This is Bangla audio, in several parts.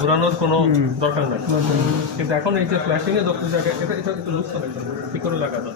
ঘোরানোর কোনো দরকার নেই, কিন্তু এখন এই যে ফ্ল্যাশিংয়ে যত জায়গায় এটা এটা একটু লুজ কানেকশন ঠিক করে লাগানো,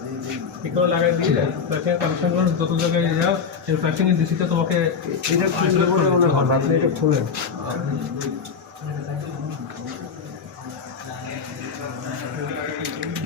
ঠিক করে লাগাই দিয়ে ফ্ল্যাশিংয়ের কানেকশনগুলো যত জায়গায় যা এই ফ্ল্যাশিংয়ের ডিসিতে তোমাকে এটা খুললে পরে মনে হয় আপনি এটা খোলেন।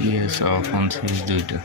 ইয়েস অফ অন সুইচ দুইটা।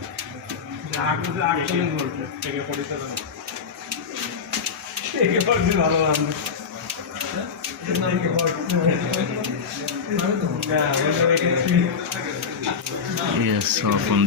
ইয়েস অফ অন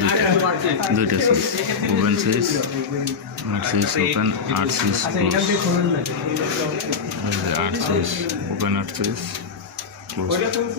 দুইটা সুইচ, ওপেন সুইচ, আট সুইচ ওপেন, আট সুইচ ক্লোজ, আট সুইচ ওপেন, আট সুইচ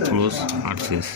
ক্লোজ, আট সুইচ।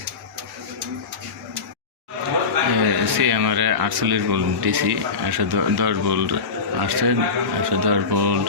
সে আমার 48 ভোল্ট ডিসি, 110 ভোল্ট আসছে, 110 ভোল্ট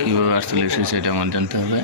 কীভাবে 48 সুইচ এটা আমার জানতে হবে।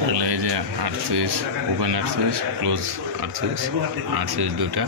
তাহলে এই যে আট সুইচ ওপেন, আট সুইচ ক্লোজ, আট সুইচ দুটা,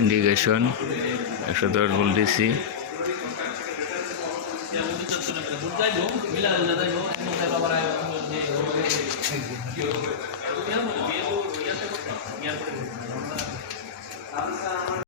ইন্ডিকেশন 110 ভোল্ট ডিসি।